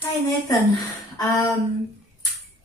Hi Nathan,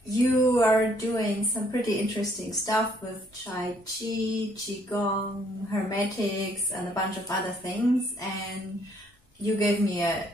you are doing some pretty interesting stuff with Tai Chi, Qigong, Hermetics and a bunch of other things, and you gave me a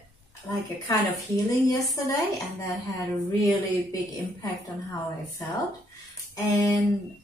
kind of healing yesterday, and that had a really big impact on how I felt. And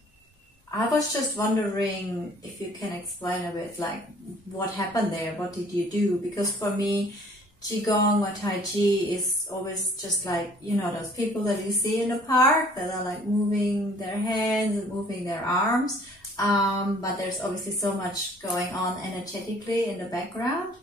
I was just wondering if you can explain a bit like what happened there, what did you do? Because for me, Qigong or Tai Chi is always just like, you know, those people that you see in the park that are like moving their hands and moving their arms. But there's obviously so much going on energetically in the background.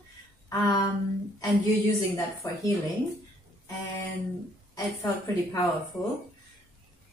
And you're using that for healing. And it felt pretty powerful.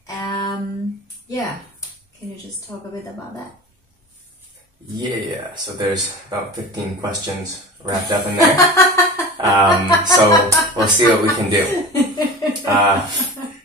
Yeah. Can you just talk a bit about that? Yeah. So there's about 15 questions wrapped up in there. So we'll see what we can do.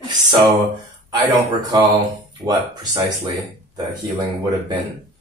So I don't recall what precisely the healing would have been.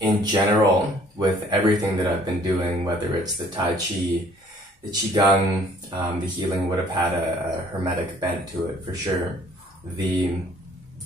In general, with everything that I've been doing, whether it's the Tai Chi, the Qigong, the healing would have had a hermetic bent to it for sure. The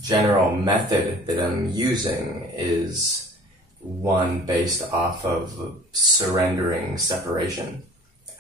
general method that I'm using is one based off of surrendering separation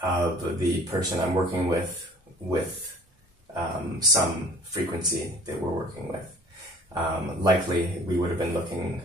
of the person I'm working with some frequency that we're working with. Likely we would have been looking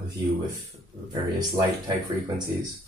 with you with various light type frequencies,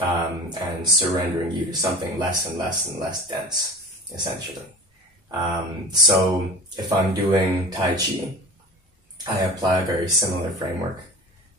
and surrendering you to something less and less and less dense, essentially. So if I'm doing Tai Chi, I apply a very similar framework,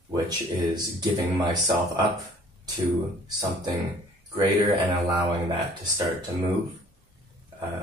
which is giving myself up to something greater and allowing that to start to move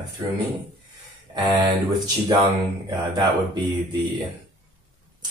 through me. And with Qigong, that would be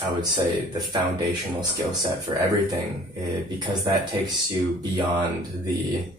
I would say, the foundational skill set for everything, because that takes you beyond the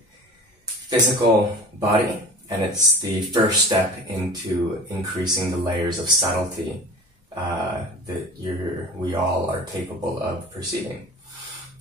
physical body, and it's the first step into increasing the layers of subtlety that we all are capable of perceiving.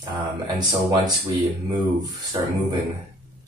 And so once we start moving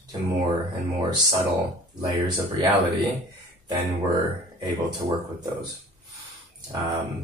to more and more subtle layers of reality, then we're able to work with those.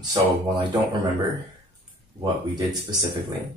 So while I don't remember what we did specifically,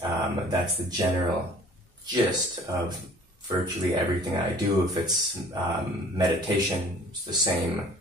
that's the general gist of virtually everything I do. If it's meditation, it's the same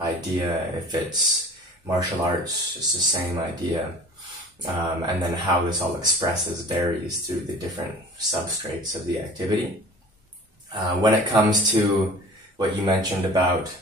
idea. If it's martial arts, it's the same idea. And then how this all expresses varies through the different substrates of the activity. When it comes to what you mentioned about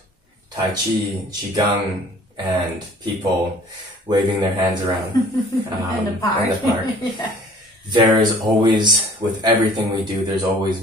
Tai Chi, Qigong, and people waving their hands around in the park. Yeah. There is always, with everything we do, there's always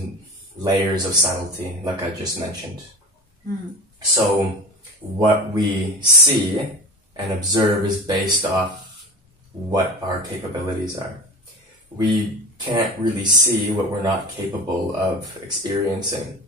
layers of subtlety, like I just mentioned. So what we see and observe is based off what our capabilities are. We can't really see what we're not capable of experiencing.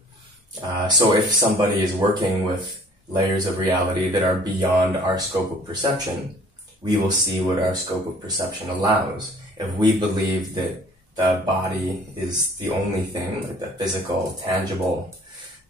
So if somebody is working with layers of reality that are beyond our scope of perception, we will see what our scope of perception allows. If we believe that the body is the only thing, like the physical, tangible,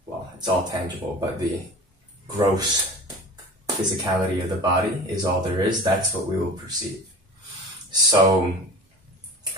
well, it's all tangible, but the gross physicality of the body is all there is, that's what we will perceive. So,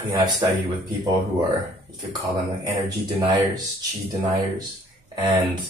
I mean, I've studied with people who are, you could call them like energy deniers, chi deniers, and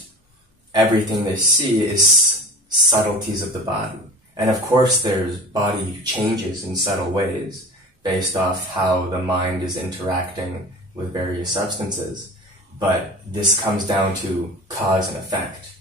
everything they see is subtleties of the body. And of course there's body changes in subtle ways based off how the mind is interacting with various substances. But this comes down to cause and effect.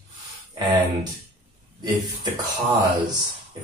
And if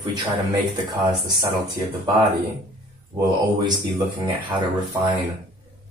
we try to make the cause the subtlety of the body, we'll always be looking at how to refine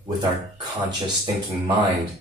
with our conscious thinking mind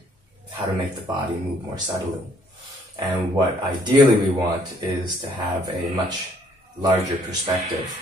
how to make the body move more subtly. And what ideally we want is to have a much larger perspective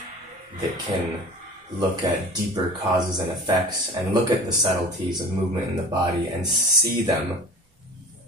that can look at deeper causes and effects and look at the subtleties of movement in the body and see them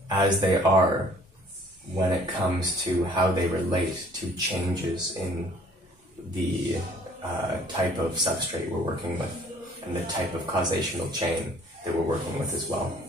as they are when it comes to how they relate to changes in the type of substrate we're working with and the type of causational chain that we're working with as well.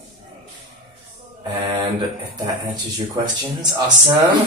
And if that answers your questions, awesome.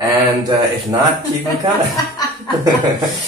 And if not, keep them coming.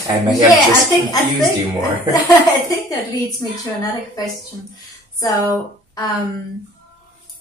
I may have just confused you more. I think that leads me to another question. So,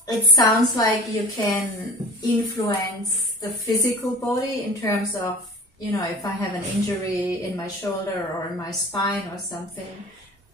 it sounds like you can influence the physical body in terms of, you know, if I have an injury in my shoulder or in my spine or something,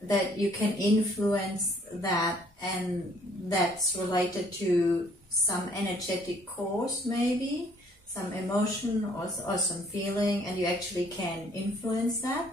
that you can influence that, and that's related to some energetic cause, maybe some emotion or some feeling, and you actually can influence that.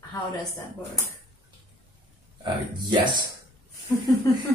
How does that work? Yes.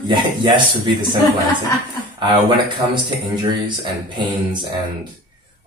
Yes would be the simple answer. When it comes to injuries and pains and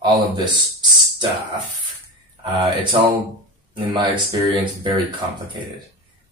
all of this stuff, it's all, in my experience, very complicated.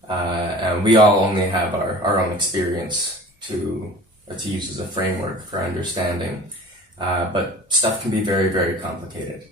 And we all only have our own experience to use as a framework for understanding. But stuff can be very, very complicated.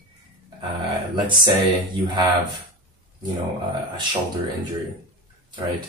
Let's say you have, a shoulder injury, right?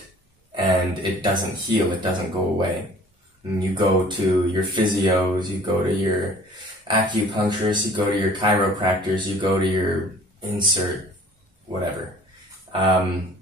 And it doesn't heal, it doesn't go away. And you go to your physios, you go to your acupuncturists, you go to your chiropractors, you go to your insert, whatever. And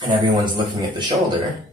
everyone's looking at the shoulder.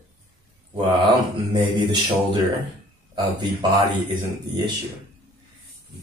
Well, maybe the shoulder of the body isn't the issue.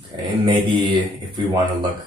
Okay, maybe if we want to look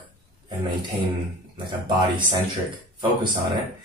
and maintain like a body-centric focus on it,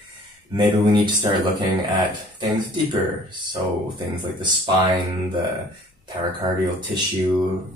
maybe we need to start looking at things deeper. So things like the spine, the pericardial tissue,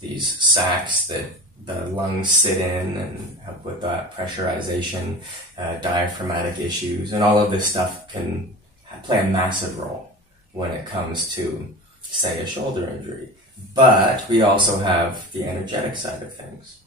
these sacs that the lungs sit in and help with that pressurization, diaphragmatic issues, and all of this stuff can play a massive role when it comes to, say, a shoulder injury. But we also have the energetic side of things.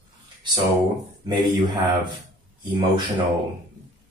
So maybe you have emotional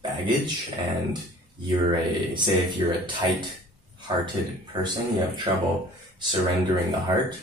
baggage, and if you're a tight-hearted person, you have trouble surrendering the heart.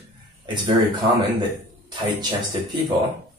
It's very common that tight-chested people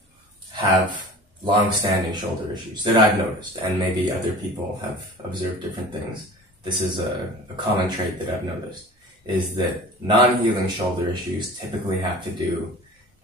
have long-standing shoulder issues that I've noticed, and maybe other people have observed different things. This is a common trait that I've noticed, is that non-healing shoulder issues typically have to do,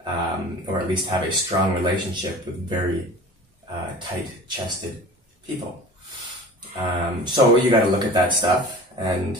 or at least have a strong relationship with very tight-chested people. So you got to look at that stuff, and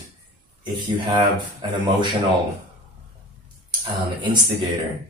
if you have an emotional instigator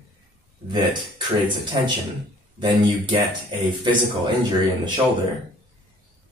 that creates a tension, then you get a physical injury in the shoulder.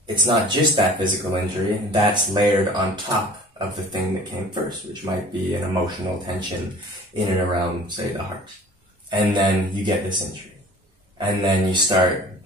It's not just that physical injury, that's layered on top of the thing that came first, which might be an emotional tension in and around, say, the heart. And then you get this injury. And then you start,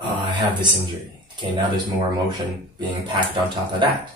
I have this injury. Okay, now there's more emotion being packed on top of that.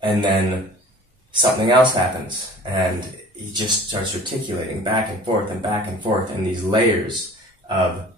And then something else happens, and he just starts articulating back and forth, and these layers of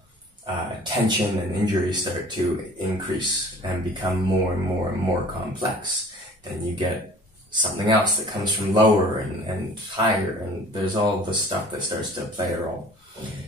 tension and injury start to increase and become more and more and more complex. Then you get something else that comes from lower and higher, and there's all the stuff that starts to play a role.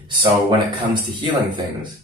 So when it comes to healing things,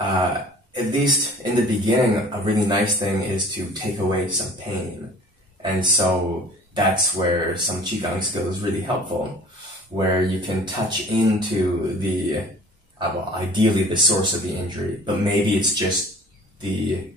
at least in the beginning, a really nice thing is to take away some pain. And so that's where some Qigong skill is really helpful, where you can touch into the, ideally the source of the injury, but maybe it's just the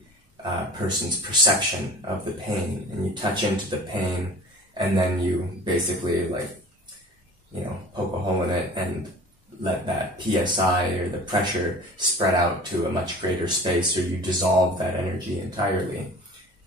person's perception of the pain, and you touch into the pain, and then you basically poke a hole in it and let that PSI or the pressure spread out to a much greater space, or you dissolve that energy entirely.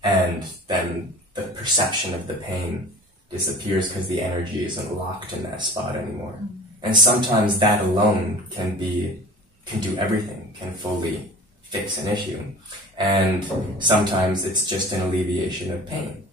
And then the perception of the pain disappears because the energy isn't locked in that spot anymore. And sometimes that alone can do everything, can fully fix an issue. And sometimes it's just an alleviation of pain.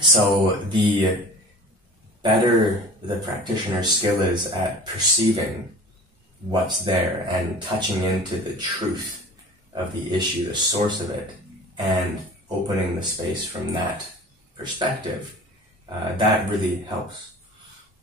So the better the practitioner's skill is at perceiving what's there and touching into the truth of the issue, the source of it, and opening the space from that perspective, that really helps.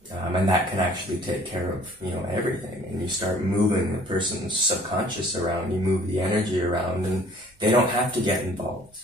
And that can actually take care of, everything. And you start moving the person's subconscious around, you move the energy around, and they don't have to get involved.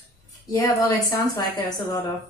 Yeah, well, it sounds like there's a lot of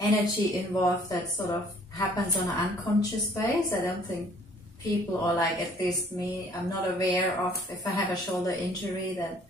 energy involved that sort of happens on an unconscious base. I don't think people, or like at least me, I'm not aware of, if I have a shoulder injury, that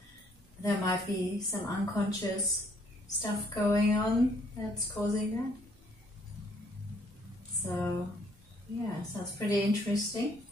there might be some unconscious stuff going on that's causing that. So yeah, sounds pretty interesting.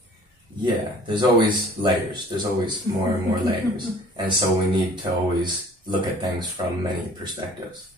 Yeah, there's always layers. There's always more and more layers. And so we need to always look at things from many perspectives.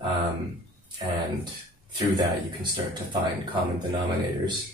And through that, you can start to find common denominators.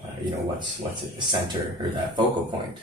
What's at the center or that focal point.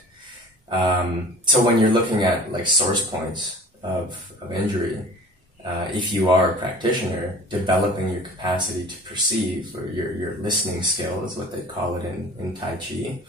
So when you're looking at like source points of injury, if you are a practitioner, developing your capacity to perceive, or your listening skill is what they call it in Tai Chi,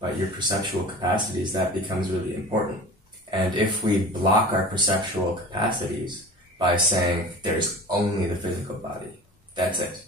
but your perceptual capacities, that becomes really important. And if we block our perceptual capacities by saying there's only the physical body, that's it,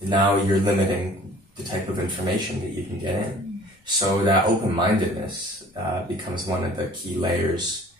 now you're limiting the type of information that you can get in. So that open-mindedness becomes one of the key layers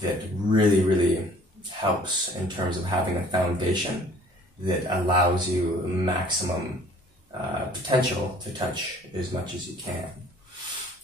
that really, really helps in terms of having a foundation that allows you maximum potential to touch as much as you can.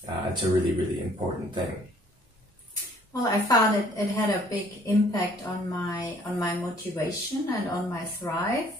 It's a really, really important thing. Well, I found it had a big impact on my motivation and on my thrive,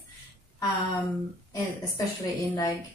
and especially in like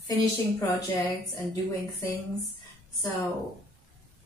finishing projects and doing things. So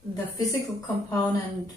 the physical component,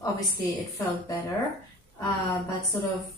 obviously it felt better, but sort of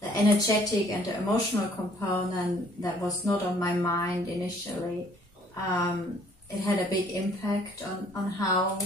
the energetic and the emotional component that was not on my mind initially, it had a big impact on how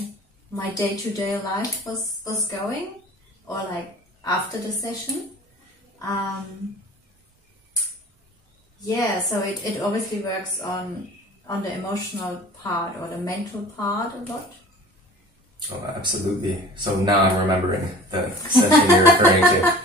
my day-to-day life was going, or like after the session. So it obviously works on the emotional part or the mental part a lot. Oh, absolutely. So now I'm remembering the session you're referring to.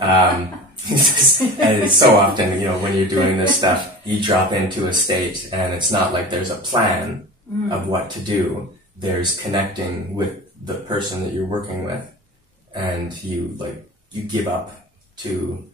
And it's so often, when you're doing this stuff, you drop into a state and it's not like there's a plan of what to do. There's connecting with the person that you're working with, and you give up to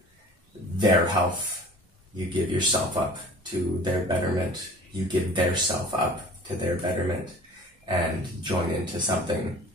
their health. You give yourself up to their betterment. You give their self up to their betterment, and join into something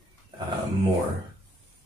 more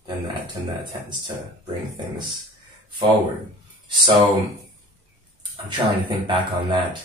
than that, and that tends to bring things forward. So I'm trying to think back on that.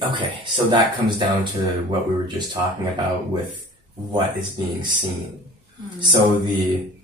Okay, so that comes down to what we were just talking about with what is being seen. So the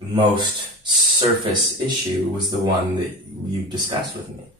most surface issue was the one that you discussed with me.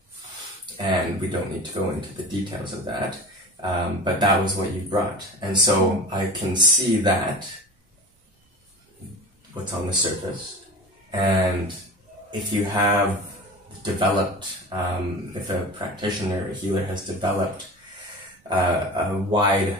And we don't need to go into the details of that. But that was what you brought. And so I can see that, what's on the surface. And if you have developed, if a practitioner, a healer has developed a wide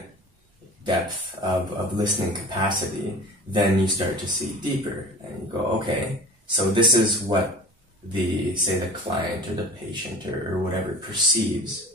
depth of listening capacity, then you start to see deeper and you go, okay, so this is what the client or the patient or whatever perceives,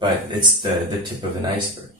but it's the tip of an iceberg.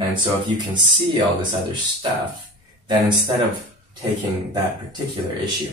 And so if you can see all this other stuff, then instead of taking that particular issue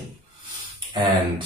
and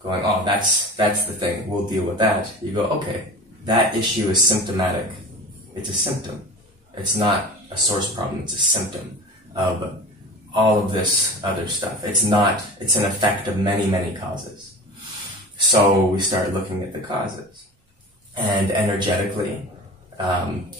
going, oh, that's the thing, we'll deal with that, you go, okay, that issue is symptomatic. It's a symptom. It's not a source problem, it's a symptom of all of this other stuff. It's an effect of many, many causes. So we start looking at the causes. And energetically,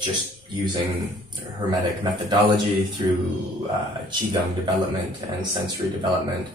just using Hermetic methodology through Qigong development and sensory development,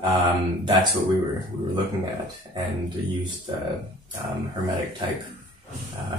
that's what we were looking at, and used the Hermetic type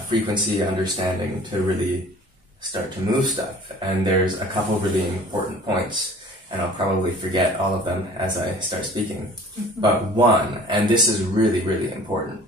frequency understanding to really start to move stuff. And there's a couple really important points, and I'll probably forget all of them as I start speaking. But one, and this is really, really important,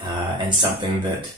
and something that,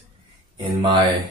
in my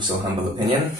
so humble opinion,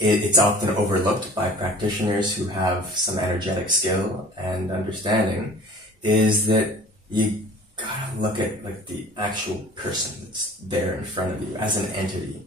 it's often overlooked by practitioners who have some energetic skill and understanding, is that you gotta look at like the actual person that's there in front of you as an entity.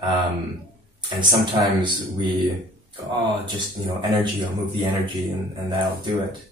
And sometimes we go, oh, just, energy, I'll move the energy and that'll do it.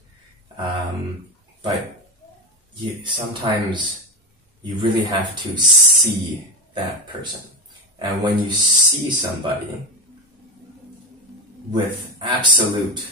But sometimes you really have to see that person. And when you see somebody with absolute,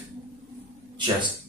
just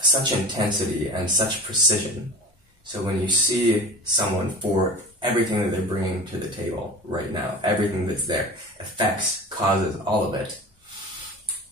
such intensity and such precision, so when you see someone for everything that they're bringing to the table right now, everything that's there, effects, causes, all of it,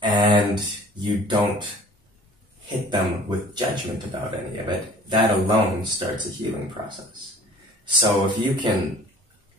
and you don't hit them with judgment about any of it, that alone starts a healing process. So if you can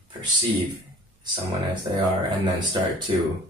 perceive someone as they are and then start to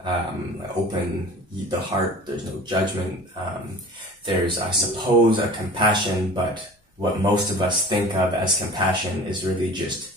open the heart, there's no judgment, there's, I suppose, a compassion, but what most of us think of as compassion is really just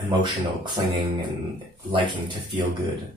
emotional clinging and liking to feel good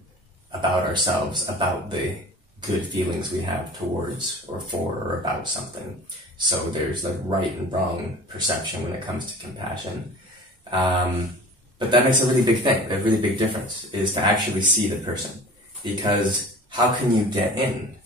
about ourselves, about the good feelings we have towards or for or about something. So there's like right and wrong perception when it comes to compassion. But that makes a really big thing, a really big difference, is to actually see the person. Because how can you get in?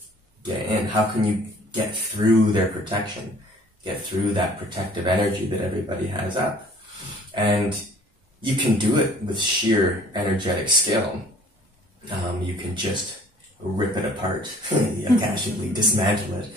How can you get through their protection? Get through that protective energy that everybody has up? And you can do it with sheer energetic skill. You can just rip it apart, casually dismantle it.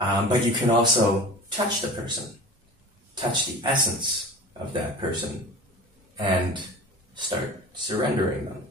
But you can also touch the person, touch the essence of that person, and start surrendering them.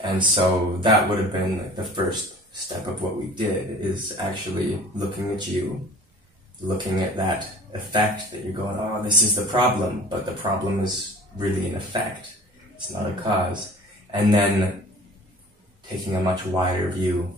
And so that would have been like the first step of what we did, is actually looking at you, looking at that effect that you're going, oh, this is the problem, but the problem is really an effect. It's not a cause. And then taking a much wider view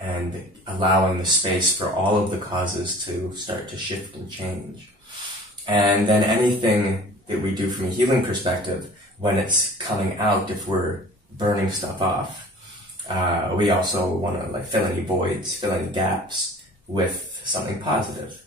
and allowing the space for all of the causes to start to shift and change. And then anything that we do from a healing perspective, when it's coming out, if we're burning stuff off, we also want to like fill any voids, fill any gaps with something positive.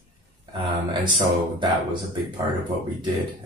And so that was a big part of what we did,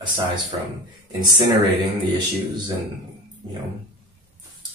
aside from incinerating the issues and,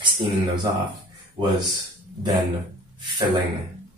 steaming those off, was then filling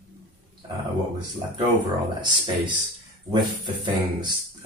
what was left over, all that space, with the things,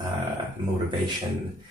motivation,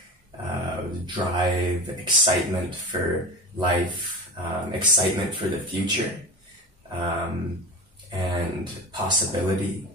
drive, excitement for life, excitement for the future, and possibility,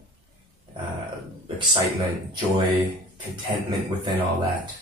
excitement, joy, contentment within all that.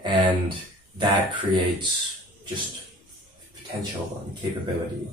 And that creates just potential and capability.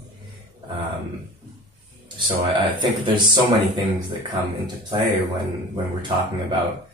So I think there's so many things that come into play when we're talking about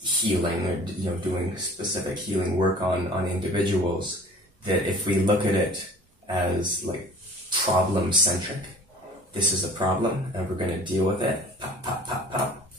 healing, or doing specific healing work on individuals, that if we look at it as like problem centric, this is a problem and we're going to deal with it, pop, pop, pop, pop,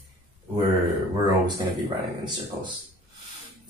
we're always going to be running in circles.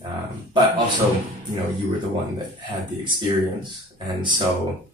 But also, you were the one that had the experience, and so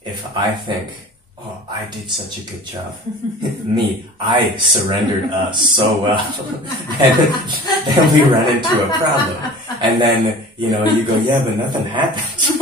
if I think, oh, I did such a good job. I surrendered so well. And then we run into a problem. And then, you go, yeah, but nothing happened.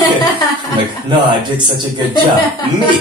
Like, no, I did such a good job. Me.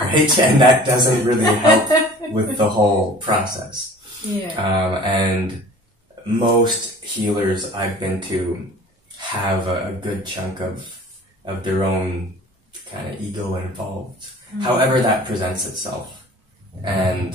Right? And that doesn't really help with the whole process. Yeah. And most healers I've been to have a good chunk of their own kind of ego involved, however that presents itself. And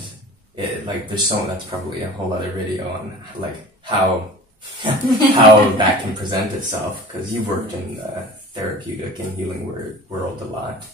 that's probably a whole other video on like how that can present itself, because you've worked in the therapeutic and healing world a lot.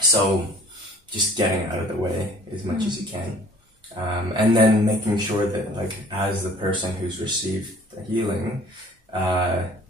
So just getting out of the way as much as you can. And then making sure that, like, as the person who's received the healing, that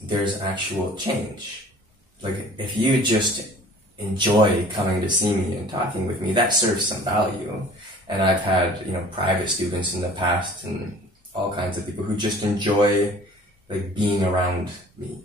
there's actual change. Like, if you just enjoy coming to see me and talking with me, that serves some value. And I've had, private students in the past and all kinds of people who just enjoy, like, being around me.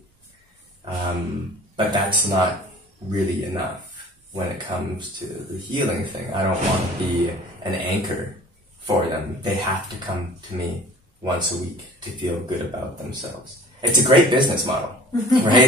But that's not really enough when it comes to the healing thing. I don't want to be an anchor for them. They have to come to me once a week to feel good about themselves. It's a great business model, right?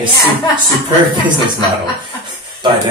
It's superb business model. But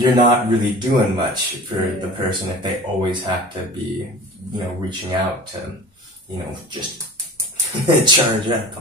you're not really doing much for the person if they always have to be, reaching out to, just charge up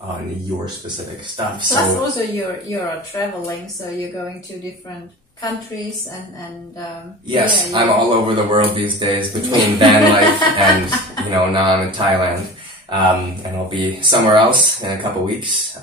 on your specific stuff. Plus also you're traveling, so you're going to different countries and yes, I'm all over the world these days between van life and now I'm in Thailand, and I'll be somewhere else in a couple weeks.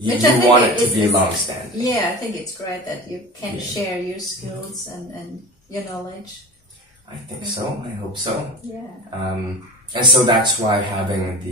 You want it to be long-standing. Yeah, I think it's great that you can share your skills and your knowledge. I think so. I hope so. Yeah. And so that's why having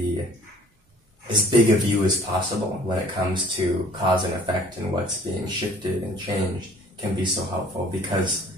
as big a view as possible when it comes to cause and effect and what's being shifted and changed can be so helpful, because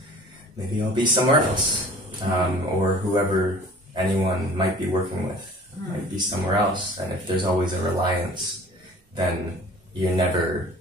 maybe I'll be somewhere else, or anyone might be working with might be somewhere else. And if there's always a reliance, then you're never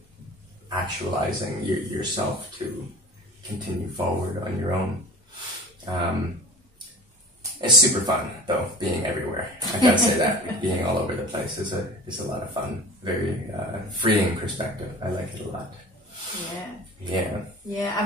actualizing yourself to continue forward on your own. It's super fun, though, being everywhere. I gotta say that. Being all over the place is a lot of fun. Very freeing perspective. I like it a lot. Yeah. Yeah. Yeah,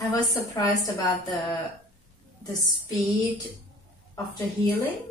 I was surprised about the speed of the healing.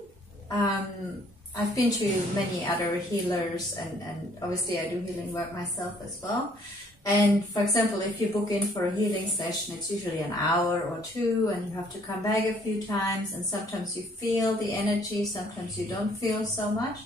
I've been to many other healers, and obviously I do healing work myself as well. And for example, if you book in for a healing session, it's usually an hour or two, and you have to come back a few times, and sometimes you feel the energy, sometimes you don't feel so much.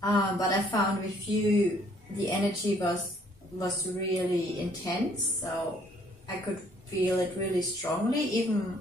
But I found with you, the energy was really intense, so I could feel it really strongly. Even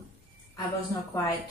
I was not quite,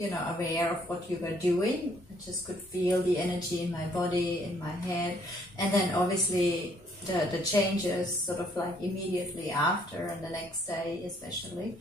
aware of what you were doing. I just could feel the energy in my body, in my head, and then obviously the changes sort of like immediately after, and the next day especially.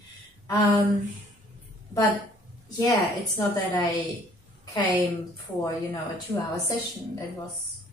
But yeah, it's not that I came for, a 2-hour session. It was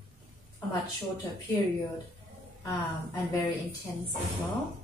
a much shorter period, and very intense as well.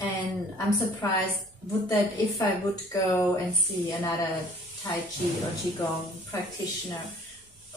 And I'm surprised, if I would go and see another Tai Chi or Qigong practitioner,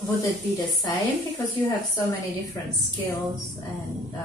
would it be the same? Because you have so many different skills, and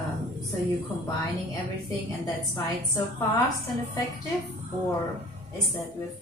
so you're combining everything, and that's why it's so fast and effective? Or is that with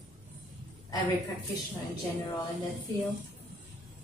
every practitioner in general in that field?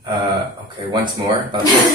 Okay, once more. About 15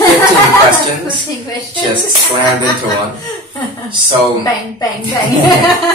questions. 15 questions. Just slammed into one. So bang, bang, bang.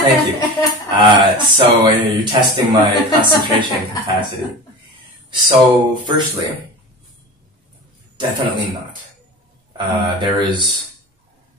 Thank you. So you're testing my concentration capacity. So firstly, definitely not. There is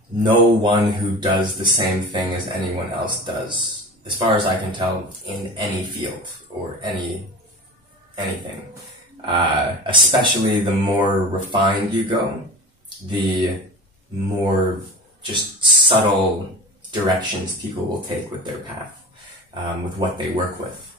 no one who does the same thing as anyone else does, as far as I can tell, in any field or anything. Especially the more refined you go, the more just subtle directions people will take with their path, with what they work with.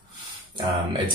I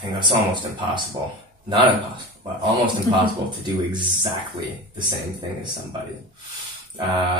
think it's almost impossible. Not impossible, but almost impossible to do exactly the same thing as somebody.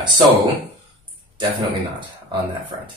So, definitely not on that front.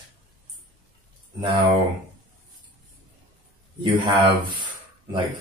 Now, you have like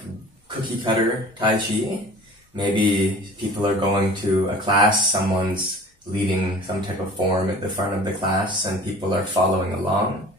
cookie cutter Tai Chi. Maybe people are going to a class, someone's leading some type of form at the front of the class, and people are following along.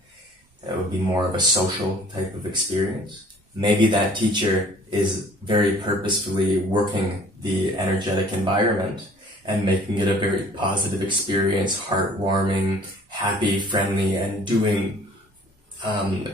It would be more of a social type of experience. Maybe that teacher is very purposefully working the energetic environment and making it a very positive experience, heartwarming, happy, friendly, and doing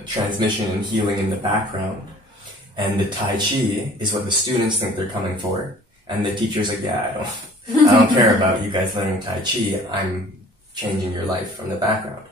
transmission and healing in the background. And the Tai Chi is what the students think they're coming for. And the teacher's like, yeah, I don't care about you guys learning Tai Chi. I'm changing your life from the background.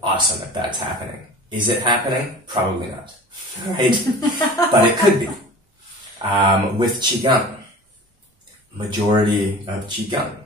Awesome if that's happening. Is it happening? Probably not. Right? But it could be. With Qigong, majority of Qigong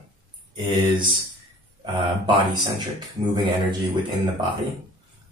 is body-centric, moving energy within the body,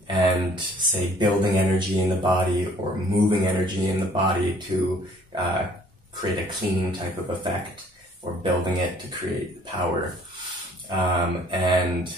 and say building energy in the body or moving energy in the body to create a cleaning type of effect, or building it to create power. And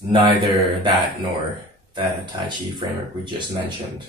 neither that nor that Tai Chi framework we just mentioned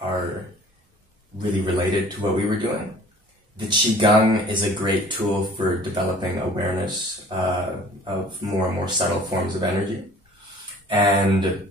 are really related to what we were doing. the Qigong is a great tool for developing awareness of more and more subtle forms of energy. And,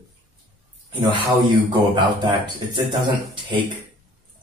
how you go about that, it doesn't take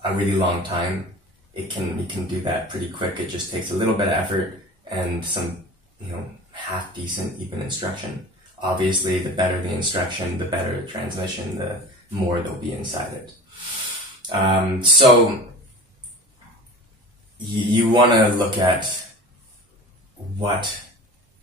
a really long time. You can do that pretty quick. It just takes a little bit of effort and some, half decent even instruction. Obviously, the better the instruction, the better the transmission, the more there'll be inside it. So you want to look at what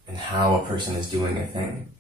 and how a person is doing a thing,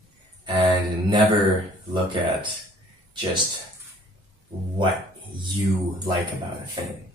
and never look at just what you like about a thing.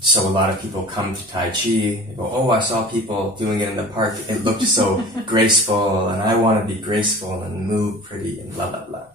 So a lot of people come to Tai Chi, they go, oh, I saw people doing it in the park, it looked so graceful, and I want to be graceful and move pretty and blah, blah, blah.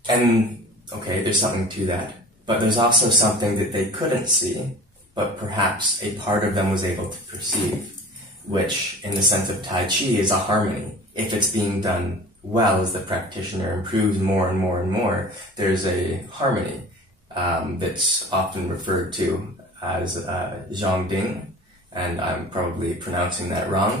And okay, there's something to that. But there's also something that they couldn't see, but perhaps a part of them was able to perceive, which in the sense of Tai Chi is a harmony. If it's being done well, as the practitioner improves more and more and more, there's a harmony that's often referred to as Zhongding, and I'm probably pronouncing that wrong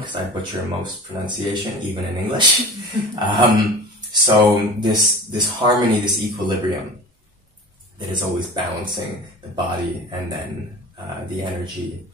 because I butcher most pronunciation, even in English. So this harmony, this equilibrium that is always balancing the body and then the energy,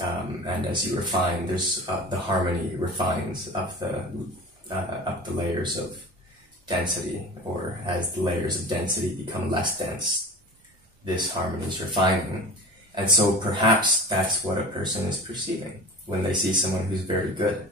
and as you refine, there's the harmony refines up the layers of density, or as the layers of density become less dense, this harmony is refining. And so perhaps that's what a person is perceiving when they see someone who's very good,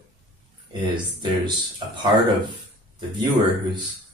is there's a part of the viewer who's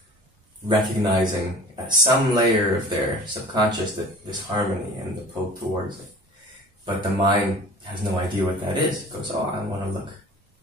recognizing at some layer of their subconscious that this harmony and the pull towards it. But the mind has no idea what that is. It goes, oh, I want to look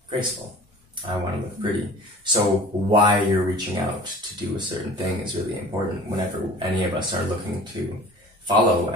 graceful. I want to look pretty. So why you're reaching out to do a certain thing is really important whenever any of us are looking to follow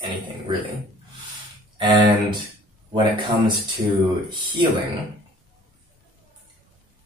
anything, really. And when it comes to healing,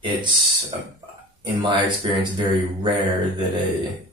it's, in my experience, very rare that a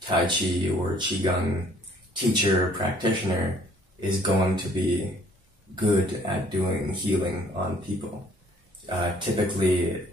Tai Chi or Qigong teacher or practitioner is going to be good at doing healing on people. Typically,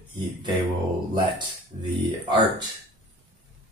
they will let the art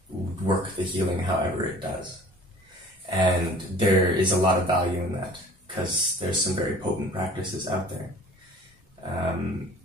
work the healing however it does. And there is a lot of value in that, because there's some very potent practices out there.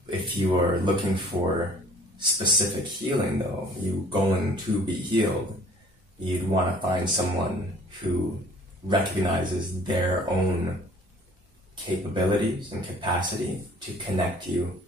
If you are looking for specific healing, though, you going to be healed, you'd want to find someone who recognizes their own capabilities and capacity to connect you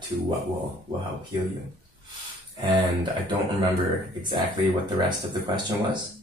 to what will help heal you. And I don't remember exactly what the rest of the question was.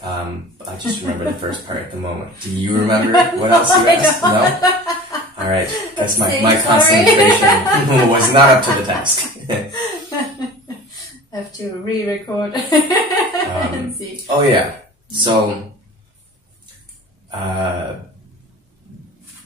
I just remember the first part at the moment. Do you remember what else you asked? No? All right. That's my concentration was not up to the task. I have to re-record and see. Oh yeah. So,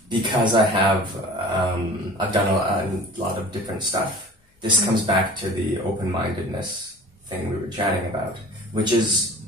because I've done a lot of different stuff. This comes back to the open-mindedness thing we were chatting about, which is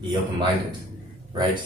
be open-minded, right?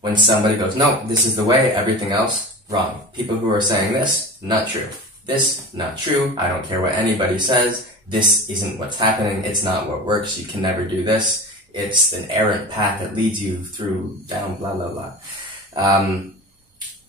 When somebody goes, no, this is the way, everything else, wrong. People who are saying this, not true. This, not true. I don't care what anybody says. This isn't what's happening. It's not what works. You can never do this. It's an errant path that leads you through, down, blah, blah, blah.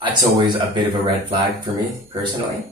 That's always a bit of a red flag for me, personally.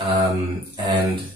And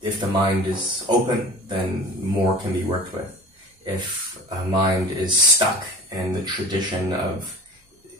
if the mind is open, then more can be worked with. If a mind is stuck in the tradition of,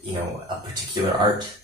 a particular art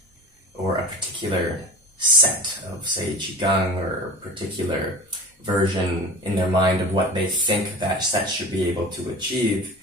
or a particular set of, say, Qigong, or a particular version in their mind of what they think that set should be able to achieve,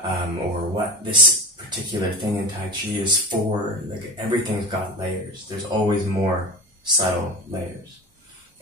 or what this particular thing in Tai Chi is for, like, everything's got layers. There's always more subtle layers.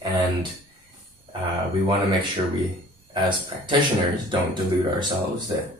And we want to make sure we, as practitioners, don't delude ourselves that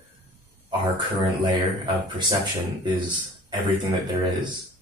our current layer of perception is everything that there is.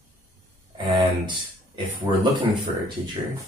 And if we're looking for a teacher,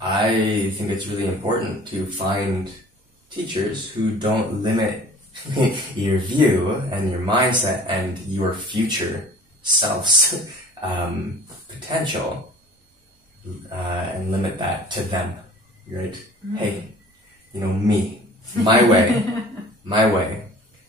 I think it's really important to find teachers who don't limit your view and your mindset and your future self's potential, and limit that to them, right? Hey, me, my way,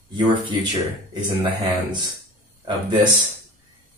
your future is in the hands of this,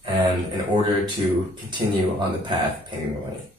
and in order to continue on the path, pay me money,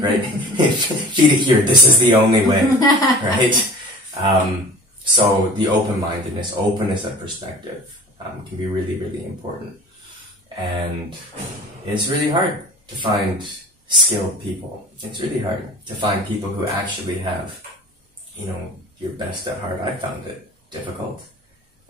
right? Feed it here, this is the only way, right? So the open-mindedness, openness of perspective can be really, really important. And it's really hard to find skilled people. It's really hard to find people who actually have, your best at heart. I found it difficult.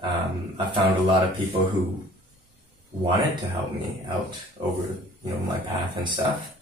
I found a lot of people who wanted to help me out over, my path and stuff.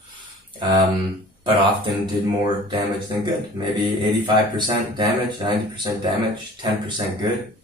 But often did more damage than good. Maybe 85% damage, 90% damage, 10% good.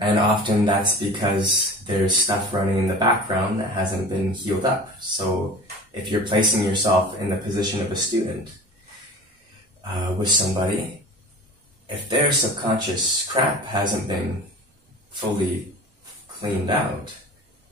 And often that's because there's stuff running in the background that hasn't been healed up. So if you're placing yourself in the position of a student with somebody, if their subconscious crap hasn't been fully cleaned out,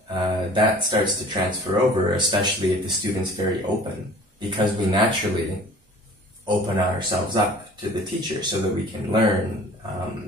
that starts to transfer over, especially if the student's very open, because we naturally open ourselves up to the teacher so that we can learn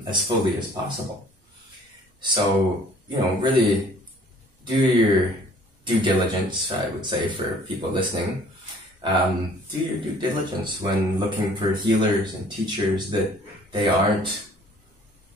as fully as possible. So, really do your due diligence, I would say, for people listening. Do your due diligence when looking for healers and teachers, that they aren't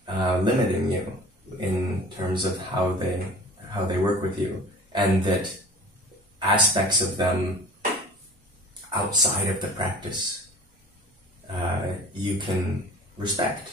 limiting you in terms of how they work with you, and that aspects of them outside of the practice you can respect.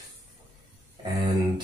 And,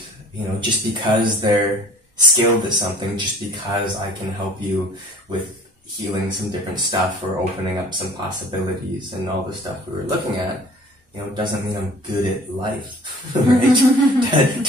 just because they're skilled at something, just because I can help you with healing some different stuff or opening up some possibilities and all the stuff we were looking at, doesn't mean I'm good at life, right?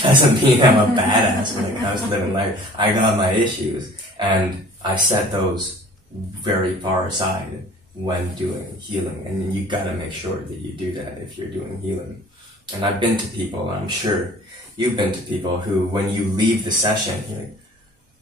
Doesn't mean I'm a badass when it comes to living life. I got my issues, and I set those very far aside when doing healing. And you gotta make sure that you do that if you're doing healing. And I've been to people, and I'm sure you've been to people who, when you leave the session, you're like,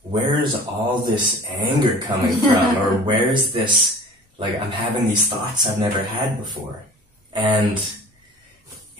where's all this anger coming from? Or where's this, I'm having these thoughts I've never had before. And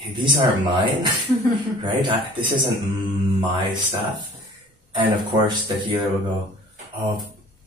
these aren't mine, right? This isn't my stuff. And of course, the healer will go, oh,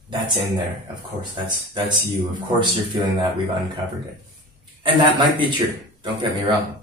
that's in there. Of course, that's you. Of course you're feeling that. We've uncovered it. And that might be true. Don't get me wrong.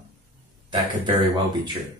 That could very well be true.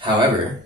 However,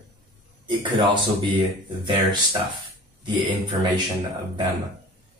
it could also be their stuff, the information of them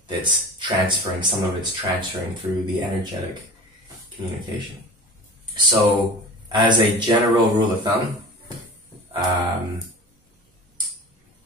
that's transferring. Some of it's transferring through the energetic communication. So, as a general rule of thumb, I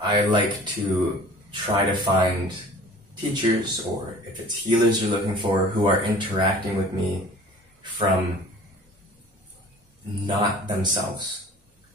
like to try to find teachers, or if it's healers you're looking for, who are interacting with me from not themselves.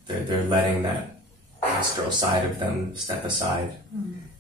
They're letting that astral side of them step aside,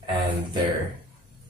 and they're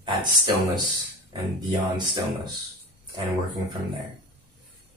at stillness and beyond stillness and working from there.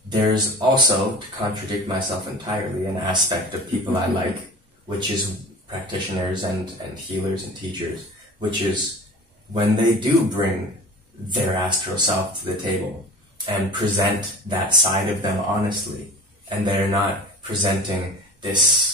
There's also, to contradict myself entirely, an aspect of people I like, which is practitioners and healers and teachers, which is when they do bring their astral self to the table and present that side of them honestly, and they're not presenting this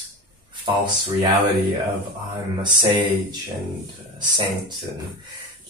false reality of I'm a sage and a saint and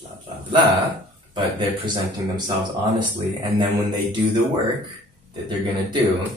blah, blah, blah, but they're presenting themselves honestly, and then when they do the work that they're going to do,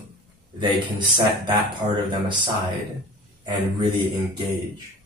they can set that part of them aside and really engage.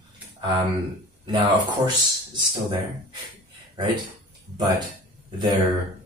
Now, of course, it's still there, right? But they're,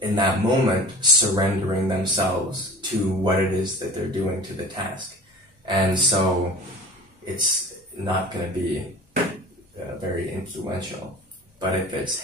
in that moment, surrendering themselves to what it is that they're doing to the task. And so it's not going to be very influential. But if it's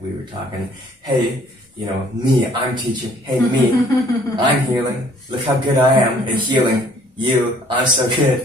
we were talking, hey, me, I'm teaching. Hey, me, I'm healing. Look how good I am at healing you. I'm so good.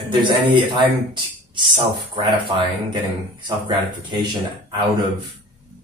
If I'm self-gratifying, getting self-gratification out of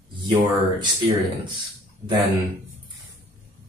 your experience, then,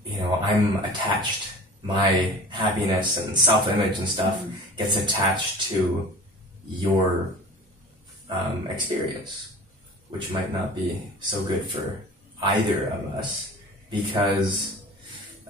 I'm attached my happiness and self-image and stuff gets attached to your experience, which might not be so good for either of us, because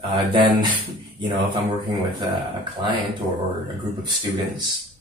then, if I'm working with a client or a group of students,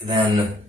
then,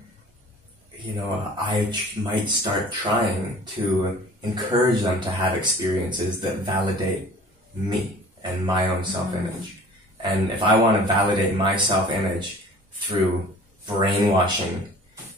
I might start trying to encourage them to have experiences that validate me and my own self-image. And if I want to validate my self-image through brainwashing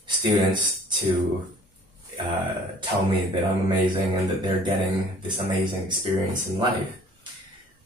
students to tell me that I'm amazing and that they're getting this amazing experience in life,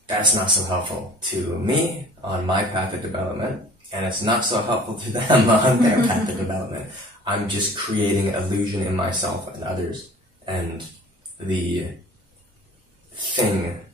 that's not so helpful to me on my path of development, and it's not so helpful to them on their path of development. I'm just creating illusion in myself and others, and the thing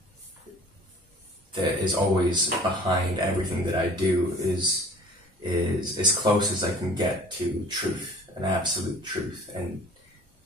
that is always behind everything that I do is as close as I can get to truth, an absolute truth, and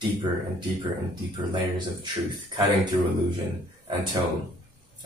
deeper and deeper and deeper layers of truth, cutting through illusion until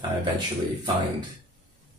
I eventually find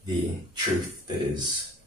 the truth that is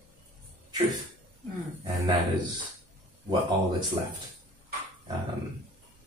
truth. And that is what all that's left.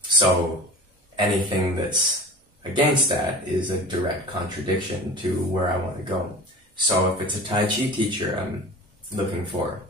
So anything that's against that is a direct contradiction to where I want to go. So if it's a Tai Chi teacher I'm looking for,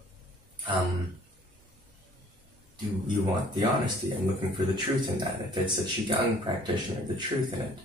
do you want the honesty? I'm looking for the truth in that. If it's a Qigong practitioner, the truth in it.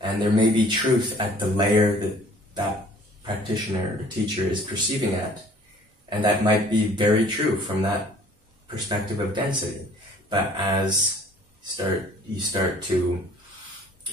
And there may be truth at the layer that that practitioner or teacher is perceiving at. And that might be very true from that perspective of density. But as you start to,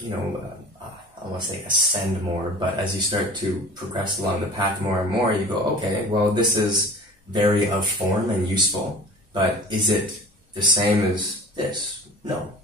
I want to say ascend more, but as you start to progress along the path more and more, you go, okay, well, this is very of form and useful, but is it the same as this? No.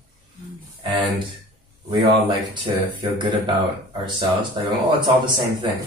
And we all like to feel good about ourselves by going, oh, it's all the same thing.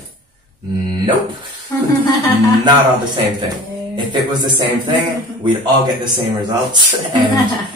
Nope. Not all the same thing. If it was the same thing, we'd all get the same results. And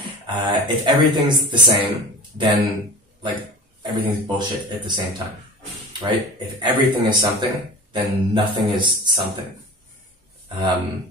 if everything's the same, then everything's bullshit at the same time, right? If everything is something, then nothing is something.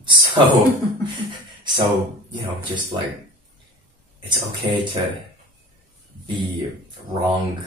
So just it's okay to be wrong,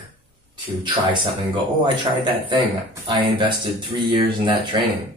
to try something and go, oh, I tried that thing. I invested 3 years in that training.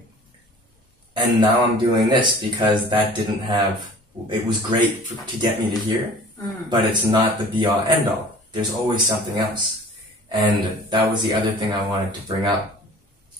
And now I'm doing this because that didn't have, it was great to get me to here, but it's not the be all end all. There's always something else. And that was the other thing I wanted to bring up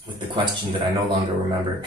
with the question that I no longer remember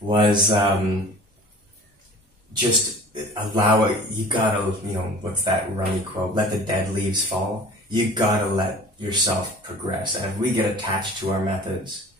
was just allow it. You gotta, what's that runny quote? Let the dead leaves fall. You gotta let yourself progress. And if we get attached to our methods,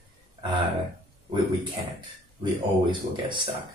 we can't. We always will get stuck.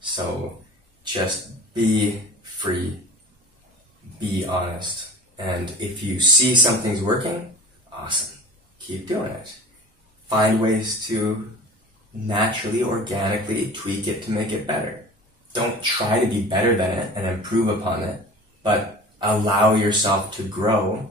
So just be free, be honest. And if you see something's working, awesome. Keep doing it. Find ways to naturally, organically tweak it to make it better. Don't try to be better than it and improve upon it, but allow yourself to grow,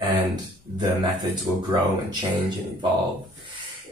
and the methods will grow and change and evolve.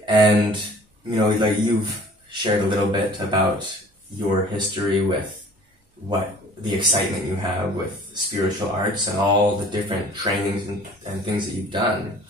And, you've shared a little bit about your history with what the excitement you have with spiritual arts and all the different trainings and things that you've done.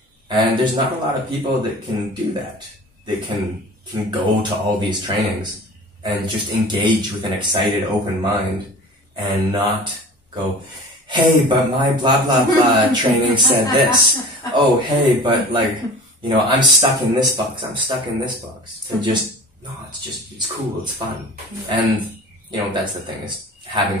And there's not a lot of people that can do that. They can go to all these trainings and just engage with an excited, open mind and not go, hey, but my blah, blah, blah training said this. Oh, hey, but I'm stuck in this box. I'm stuck in this box. And it's cool. It's fun. And, that's the thing, is having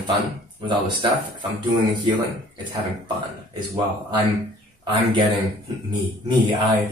fun with all the stuff. If I'm doing a healing, it's having fun as well. I'm getting I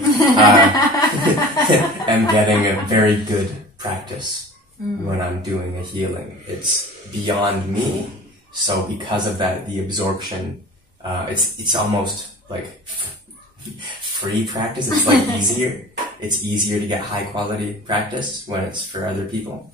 am getting a very good practice when I'm doing a healing. It's beyond me. So because of that, the absorption, it's almost like free practice. It's easier. It's easier to get high quality practice when it's for other people,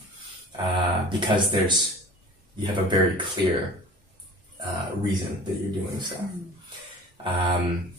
because you have a very clear reason that you're doing so.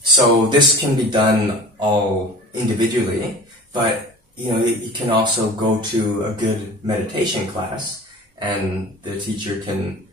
So this can be done all individually, But, you can also go to a good meditation class and the teacher can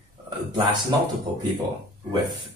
blast multiple people with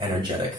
energetic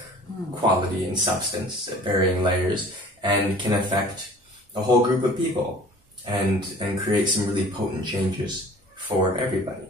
quality and substance at varying layers, and can affect a whole group of people and create some really potent changes for everybody.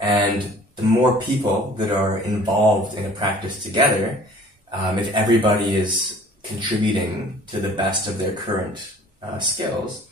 And the more people that are involved in a practice together, if everybody is contributing to the best of their current skills,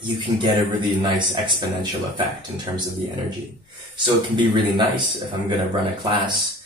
you can get a really nice exponential effect in terms of the energy. So it can be really nice if I'm going to run a class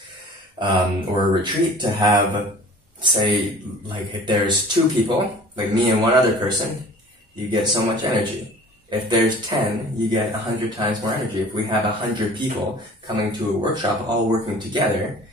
or a retreat to have, say, like if there's 2 people, like me and one other person, you get so much energy. If there's 10, you get 100 times more energy. If we have 100 people coming to a workshop all working together,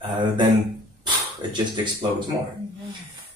then it just explodes more.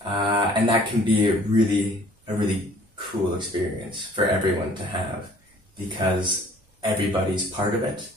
And that can be a really cool experience for everyone to have, because everybody's part of it.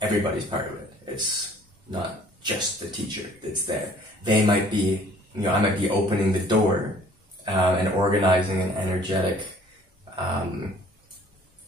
Everybody's part of it. It's not just the teacher that's there. They might be, I might be opening the door and organizing an energetic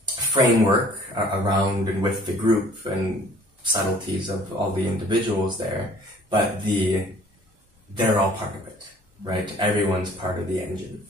framework around and with the group and subtleties of all the individuals there, but they're all part of it, right? Everyone's part of the engine.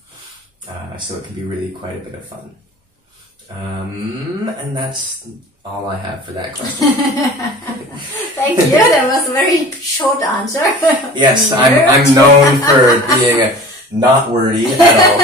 So it can be really quite a bit of fun. And that's all I have for that question. Thank you. That was a very short answer. Yes, I'm known for being not wordy at all.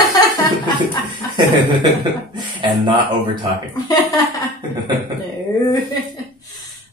And not over talking. No.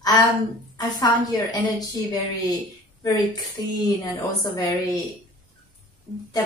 I found your energy very, very clean, and also there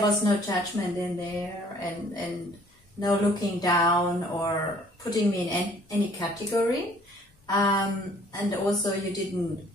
was no judgment in there, and no looking down or putting me in any category. And also you didn't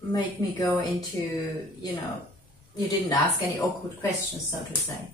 make me go into, you didn't ask any awkward questions, so to say.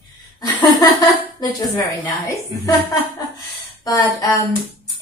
Which was very nice. Mm-hmm. But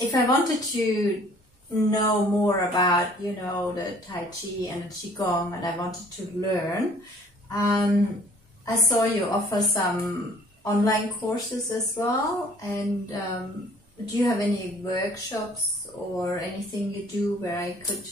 if I wanted to know more about, the Tai Chi and the Qigong, and I wanted to learn, I saw you offer some online courses as well. And do you have any workshops or anything you do where I could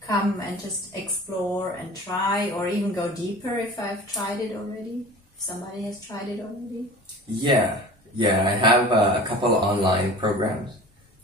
come and just explore and try, or even go deeper if I've tried it already? If somebody has tried it already? Yeah, I have a couple of online programs.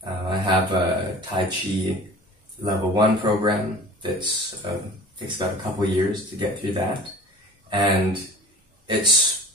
I have a Tai Chi Level 1 program that's takes about a couple of years to get through that. And it's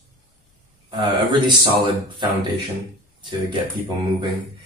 a really solid foundation to get people moving.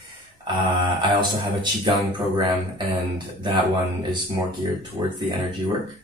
I also have a Qigong program, and that one is more geared towards the energy work.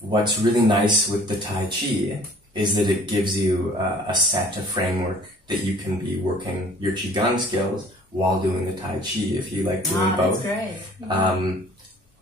What's really nice with the Tai Chi is that it gives you a set, a framework that you can be working your Qigong skills while doing the Tai Chi, if you like doing both. That's great.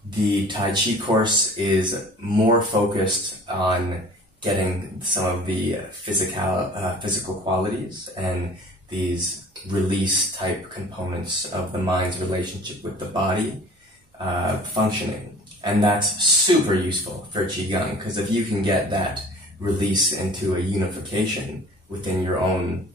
The Tai Chi course is more focused on getting some of the physical qualities and these release type components of the mind's relationship with the body functioning. And that's super useful for Qigong, because if you can get that release into a unification within your own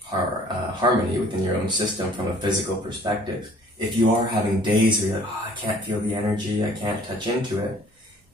harmony, within your own system from a physical perspective, if you are having days where you're like, I can't feel the energy, I can't touch into it,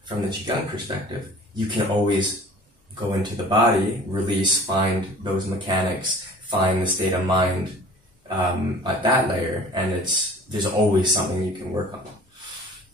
from the Qigong perspective, you can always go into the body, release, find those mechanics, find the state of mind at that layer, and there's always something you can work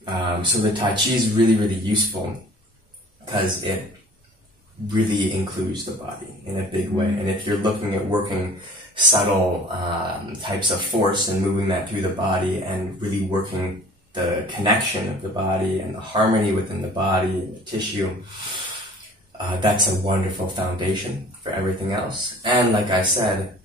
on. So the Tai Chi is really, really useful because it really includes the body in a big way. And if you're looking at working subtle types of force and moving that through the body and really working the connection of the body and the harmony within the body and the tissue, that's a wonderful foundation for everything else. And like I said,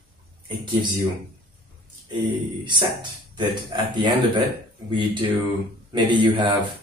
it gives you a set that at the end of it, we do, maybe you have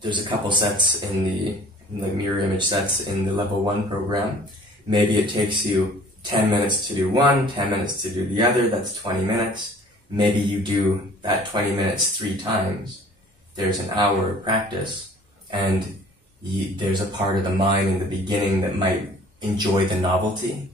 there's a couple sets in the mirror image sets in the level 1 program. Maybe it takes you 10 minutes to do one, 10 minutes to do the other, that's 20 minutes. Maybe you do that 20 minutes 3 times. There's an hour of practice, and there's a part of the mind in the beginning that might enjoy the novelty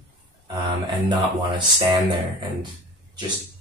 and not want to stand there and just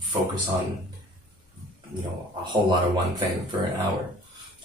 focus on, a whole lot of one thing for an hour.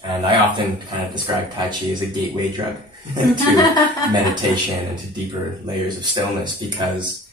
And I often kind of describe Tai Chi as a gateway drug to meditation and to deeper layers of stillness, because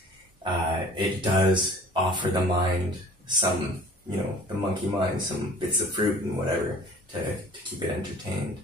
it does offer the mind some, the monkey mind, some bits of fruit and whatever to keep it entertained.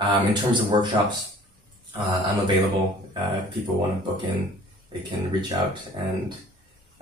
In terms of workshops, I'm available. People want to book in, they can reach out, and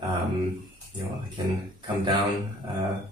I can come down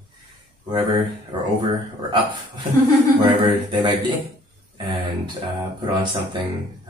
wherever, or over or up, wherever they might be, and put on something.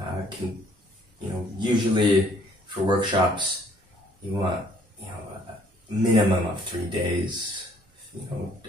Usually for workshops, you want a minimum of 3 days.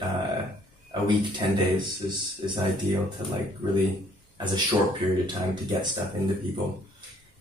A week, 10 days is ideal to really, as a short period of time, to get stuff into people.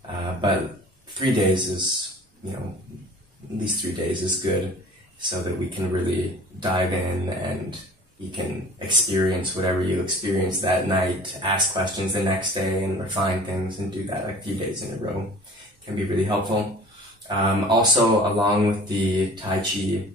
But 3 days is, at least 3 days is good, so that we can really dive in and you can experience whatever you experience that night, ask questions the next day and refine things, and do that a few days in a row can be really helpful. Also, along with the Tai Chi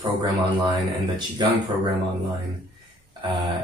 program online and the Qigong program online,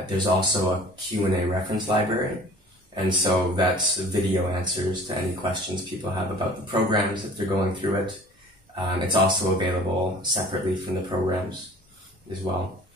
there's also a Q&A reference library. And so that's video answers to any questions people have about the programs if they're going through it. It's also available separately from the programs as well.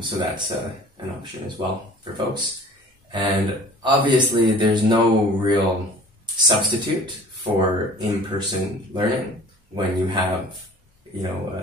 So that's an option as well for folks. And obviously there's no real substitute for in-person learning when you have,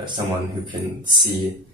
someone who can see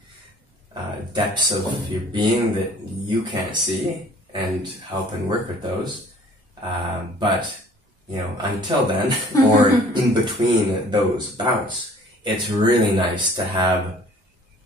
depths of your being that you can't see and help and work with those. But until then, or in between those bouts, it's really nice to have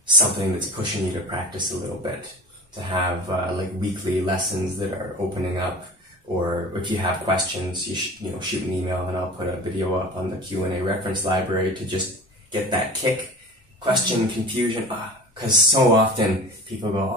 something that's pushing you to practice a little bit, to have weekly lessons that are opening up, or if you have questions, you shoot an email and I'll put a video up on the Q&A reference library to just get that kick, question, confusion, because so often people go,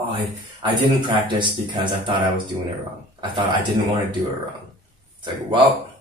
I didn't practice because I thought I was doing it wrong. I thought I didn't want to do it wrong. It's like, well,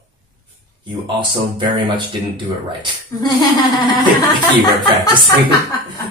you also very much didn't do it right. If you were practicing,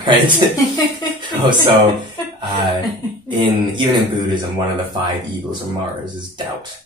right? So, even in Buddhism, one of the 5 evils or maras is doubt.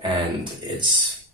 And it's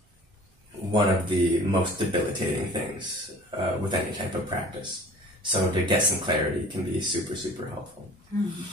one of the most debilitating things with any type of practice. So to get some clarity can be super, super helpful. Mm-hmm.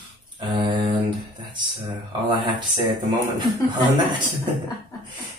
And that's all I have to say at the moment on that.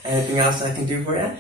Anything else I can do for you?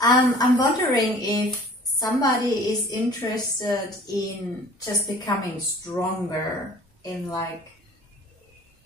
I'm wondering if somebody is interested in just becoming stronger in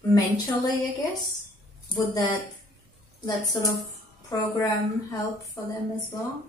mentally, I guess. Would that sort of program help for them as well?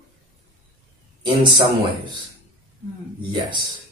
In some ways, yes.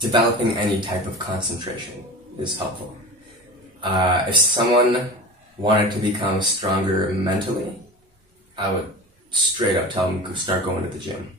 Developing any type of concentration is helpful. If someone wanted to become stronger mentally, I would straight up tell them to start going to the gym.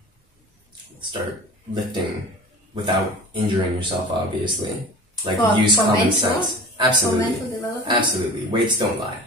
Start lifting without injuring yourself, obviously. Use common sense. Absolutely. For mental development? Absolutely. Weights don't lie.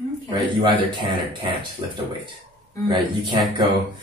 Okay. Right? You either can or can't lift a weight. Right? You can't go,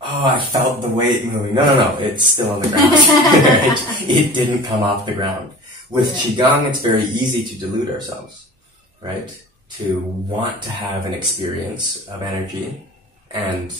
I felt the weight moving. No. It's still on the ground. Right? It didn't come off the ground. With Qigong, it's very easy to delude ourselves, right? To want to have an experience of energy. And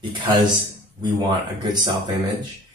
because we want a good self-image,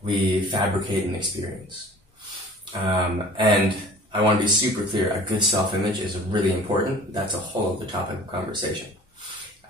we fabricate an experience. And I want to be super clear, a good self-image is really important. That's a whole other topic of conversation.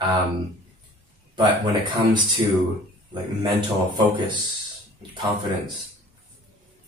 But when it comes to mental focus, confidence,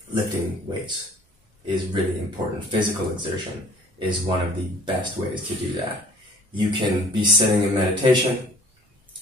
lifting weights is really important. Physical exertion is one of the best ways to do that. You can be sitting in meditation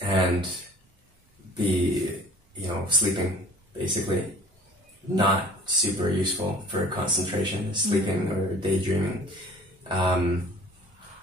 and be, sleeping, basically. Not super useful for concentration, sleeping or daydreaming.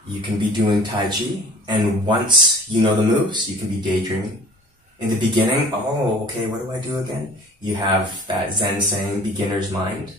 You can be doing Tai Chi, and once you know the moves, you can be daydreaming. In the beginning, okay, what do I do again? You have that Zen saying, beginner's mind.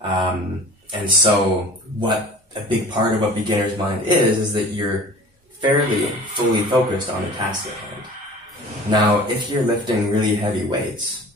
And so what a big part of what beginner's mind is that you're fairly fully focused on the task at hand. Now, if you're lifting really heavy weights,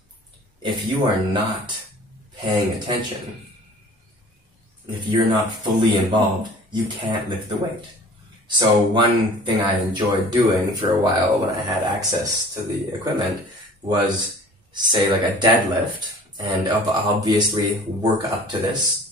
if you are not paying attention, if you're not fully involved, you can't lift the weight. So one thing I enjoyed doing for a while when I had access to the equipment was, say, like a deadlift, and obviously work up to this.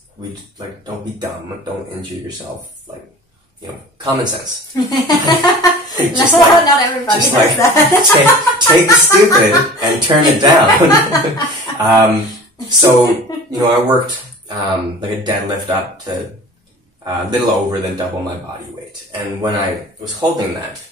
Don't be dumb, don't injure yourself, common sense. Not everybody does that. Take the stupid and turn it down. I worked like a deadlift up to a little over than double my body weight. And when I was holding that,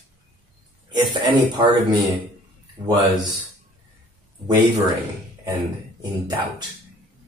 if any part of me was wavering and in doubt,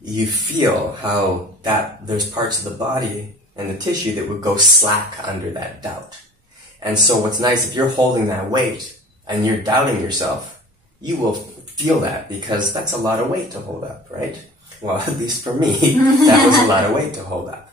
you feel how there's parts of the body and the tissue that would go slack under that doubt. And so what's nice, if you're holding that weight and you're doubting yourself, you will feel that, because that's a lot of weight to hold up, right? Well, at least for me, that was a lot of weight to hold up.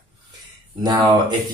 Now, if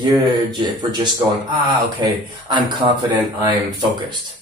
we're just going, okay, I'm confident, I'm focused.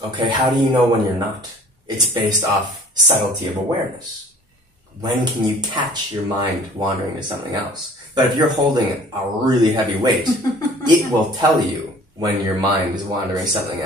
Okay, how do you know when you're not? It's based off subtlety of awareness. When can you catch your mind wandering to something else? But if you're holding a really heavy weight, it will tell you when your mind is wandering to something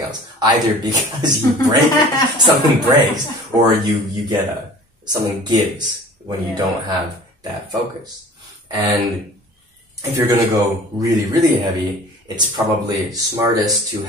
else. Either because you break it, something breaks, or you get something gives when you don't have that focus. And if you're going to go really, really heavy, it's probably smartest to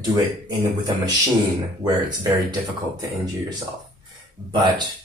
do it with a machine where it's very difficult to injure yourself. But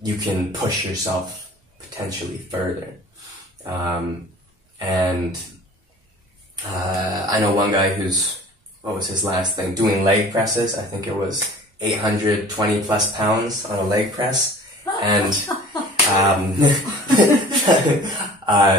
you can push yourself potentially further. I know one guy what was his last thing? Doing leg presses. I think it was 820 plus pounds on a leg press. And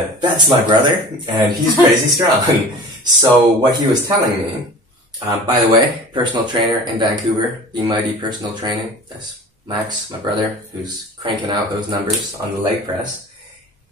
that's my brother, and he's crazy strong. So what he was telling me, by the way, personal trainer in Vancouver, Be Mighty Personal Training. That's Max, my brother, who's cranking out those numbers on the leg press.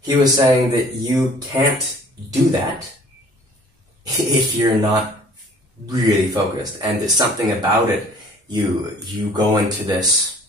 He was saying that you can't do that if you're not really focused, and there's something about it. You go into this,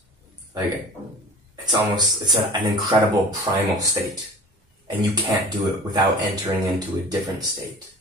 it's an incredible primal state, and you can't do it without entering into a different state.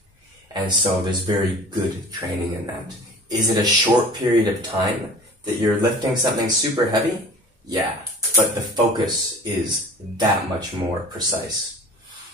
And so there's very good training in that. Is it a short period of time that you're lifting something super heavy? Yeah, but the focus is that much more precise.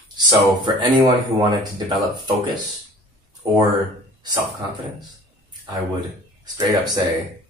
So for anyone who wanted to develop focus or self-confidence, I would straight up say,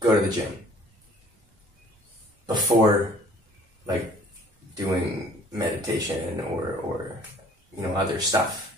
go to the gym. Before, doing meditation or other stuff.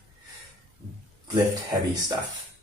Lift heavy stuff.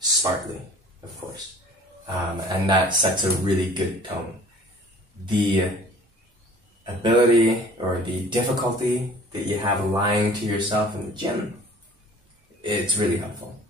Smartly, of course. And that sets a really good tone. The ability or the difficulty that you have lying to yourself in the gym, it's really helpful.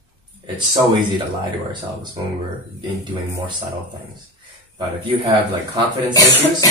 It's so easy to lie to ourselves when we're doing more subtle things. But if you have confidence issues,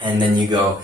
and then you go,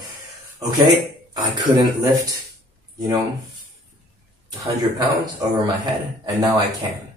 okay, I couldn't lift, 100 pounds over my head, and now I can.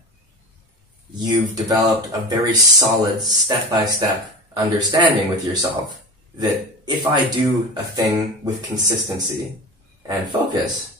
You've developed a very solid step-by-step understanding with yourself that if I do a thing with consistency and focus,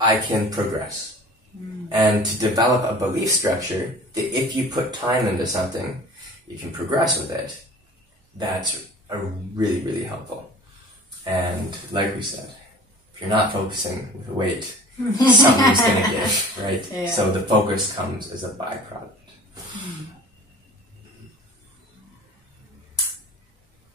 I can progress. And to develop a belief structure that if you put time into something, you can progress with it, that's really, really helpful. And like we said, if you're not focusing with the weight, something's going to give, right? Yeah. So the focus comes as a byproduct.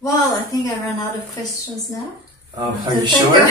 Well, I think I ran out of questions now. Oh, are you sure?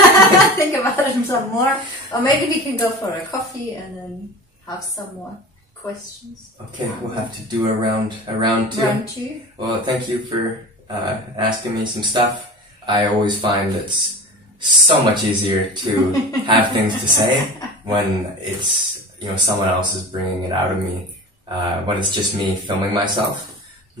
Think about it some more. Or maybe we can go for a coffee and then have some more questions. Okay, we'll have to do a round two. Round two. Well, thank you for asking me some stuff. I always find it's so much easier to have things to say when it's, someone else is bringing it out of me. When it's just me filming myself. I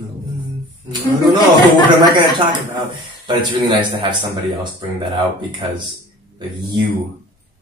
don't know, what am I going to talk about? But it's really nice to have somebody else bring that out because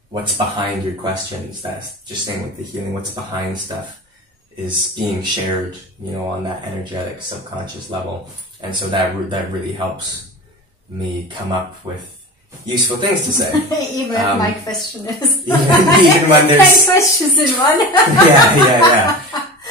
what's behind your questions, that's just saying with the healing, what's behind stuff is being shared, you know, on that energetic subconscious level. And so that really helps me come up with useful things to say. Even if my question is even when there's 10 questions in one. yeah.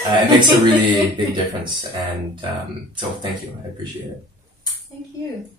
It makes a really big difference, and so thank you. I appreciate it. Thank you.